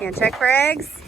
You gonna check for eggs?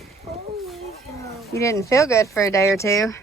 You didn't feel good for a day or two.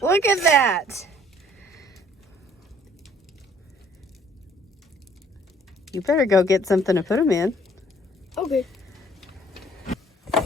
Look at that. You better go get something to put them in. Okay. I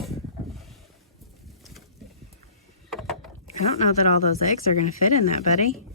don't know that all those eggs are gonna fit in that, buddy.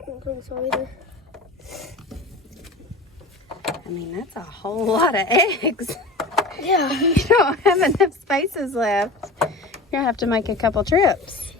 I don't think so either. I mean, that's a whole lot of eggs. Yeah. You don't have enough spaces left. You're gonna have to make a couple trips.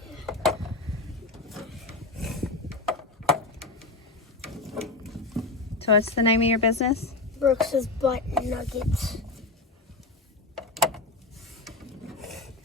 So what's the name of your business? Brooks's Butt Nuggets.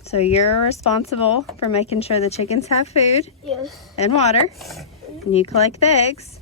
So you're responsible for making sure the chickens have food Yes. and water. And you collect the eggs.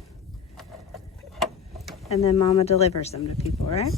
And then Mama delivers them to people, right?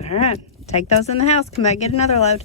All right. Take those in the house. Come back, get another load.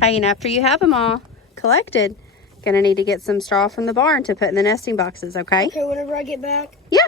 Hey, and after you have them all collected, gonna need to get some straw from the barn to put in the nesting boxes, okay? Okay, whenever I get back. Yeah.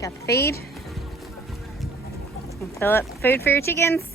Got the feed. And fill up food for your chickens.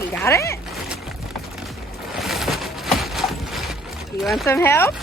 You got it? You want some help?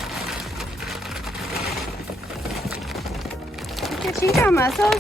Look at you go, Muscles.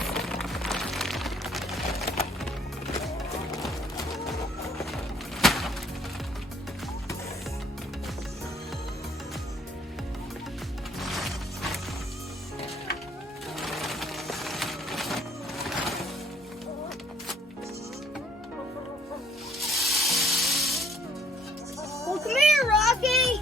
Well, come here, Rocky.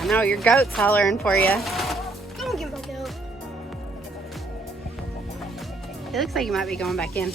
I know, your goat's hollering for you. Don't get back out. It looks like you might be going back in.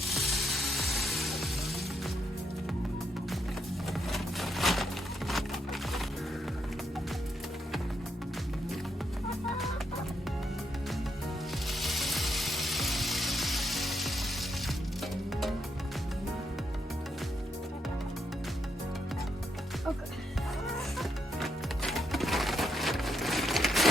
Okay.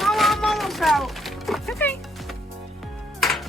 Mama, I'm almost out. Okay.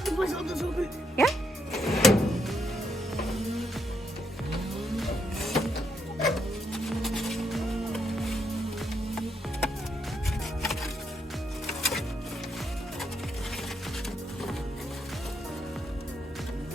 You please hold this open. Yeah.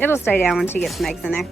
It'll stay down once you get some eggs in there.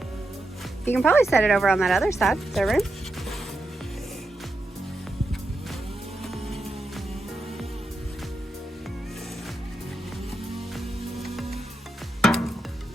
You can probably set it over on that other side, the room.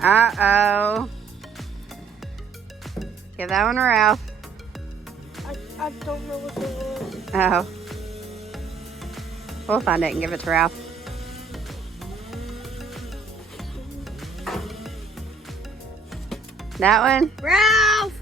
Uh-oh. Give that one to Ralph. I don't know what it was. Oh. We'll find it and give it to Ralph. That one? Ralph!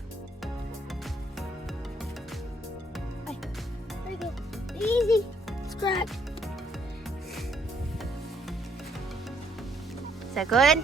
Hey, there you go. Easy. Scratch. Is that good?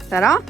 Is that all?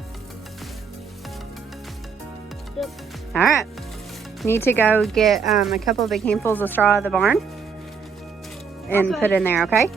Yep. All right. Need to go get a couple of big handfuls of straw at the barn and Okay. put in there, okay?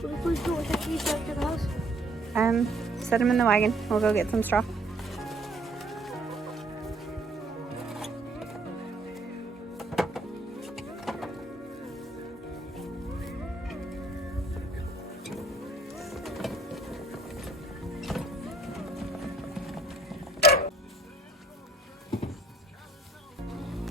Will you please go take these back to the house? Set them in the wagon. We'll go get some straw.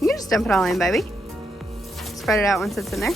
You can just dump it all in, baby. Spread it out once it's in there.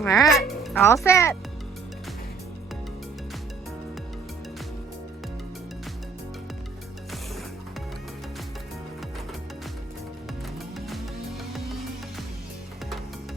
All right, all set.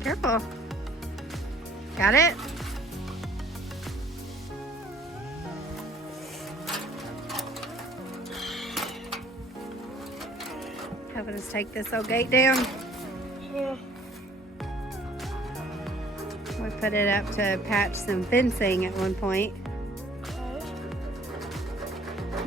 Careful. Got it? Helping us take this old gate down. Yeah. We put it up to patch some fencing at one point. Okay.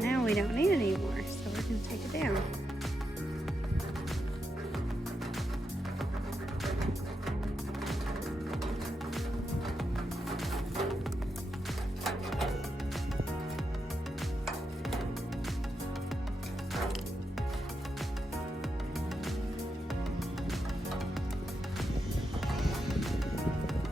Now we don't need it anymore, so we're going to take it down.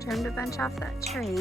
Trimmed a bunch off that tree.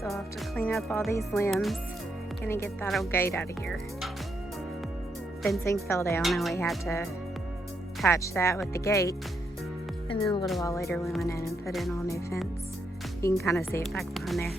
So I'll have to clean up all these limbs. Gonna get that old gate out of here. Fencing fell down and we had to patch that with the gate. And then a little while later we went in and put in all new fence. You can kind of see it back behind there.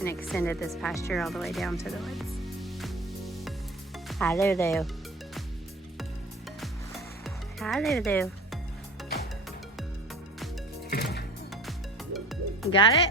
And extended this pasture all the way down to the woods. Hi there. Hi there. Got it?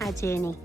Hi, Jenny.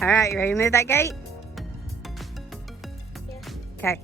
All right, you ready to move that gate? Yeah. Okay.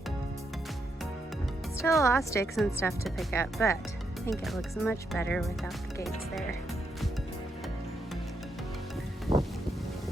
Still a lot of sticks and stuff to pick up, but I think it looks much better without the gates there.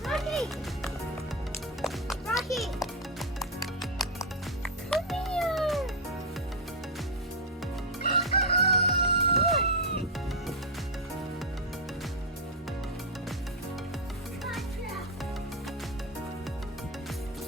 Rocky! Rocky! Come here!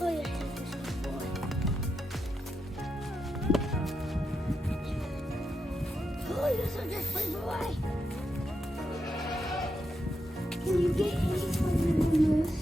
Oh, yeah, this is good boy. Oh, you're such a sweet boy. Can you get anything in this?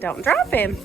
Don't drop him.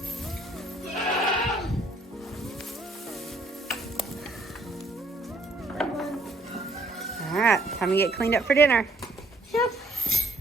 All right, time to get cleaned up for dinner.